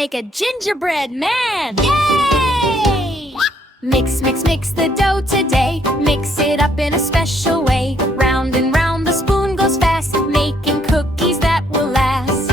make a gingerbread man! Yay! Mix, mix, mix the dough today. Mix it up in a special way. Round and round the spoon goes fast, making cookies that will last.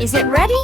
Is it ready?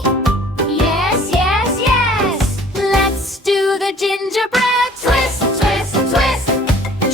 Yes, yes, yes! Let's do the gingerbread twist, twist, twist.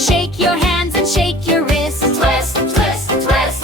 Shake your hands and shake your wrists. Twist, twist, twist.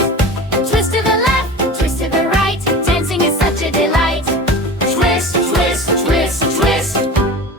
Twist to the left, twist to the right. Dancing is such a delight. Twist, twist, twist, twist.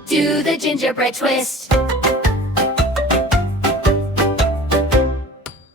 Do the gingerbread twist.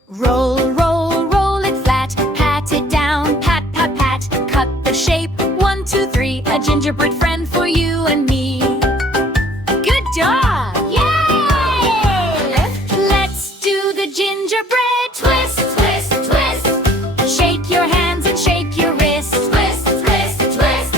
Roll, roll, roll it flat. Pat it down, pat, pat, pat. Cut the shape, 1, 2, 3. A gingerbread friend for you and me. Good job! Yay! Let's do the gingerbread twist, twist, twist. Shake your hands and shake your wrists. Twist, twist, twist.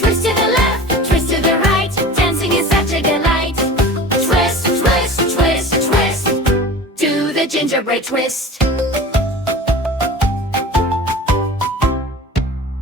Twist to the left, twist to the right. Dancing is such a delight. Twist, twist, twist, twist. Do the gingerbread twist.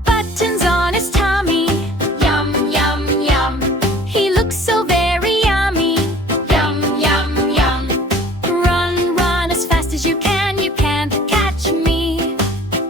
Buttons on his tummy. Yum, yum, yum. He looks so very yummy. Yum, yum, yum. Run, run as fast as you can. You can't catch me.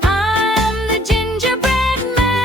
I'm the gingerbread man.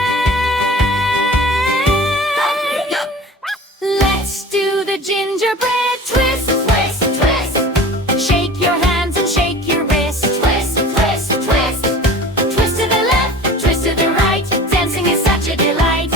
Let's do the gingerbread twist, twist, twist. Shake your hands and shake your wrists. Twist, twist, twist. Twist to the left, twist to the right. Dancing is such a delight.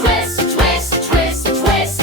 Twist, twist, twist, twist.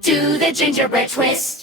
Do the gingerbread twist.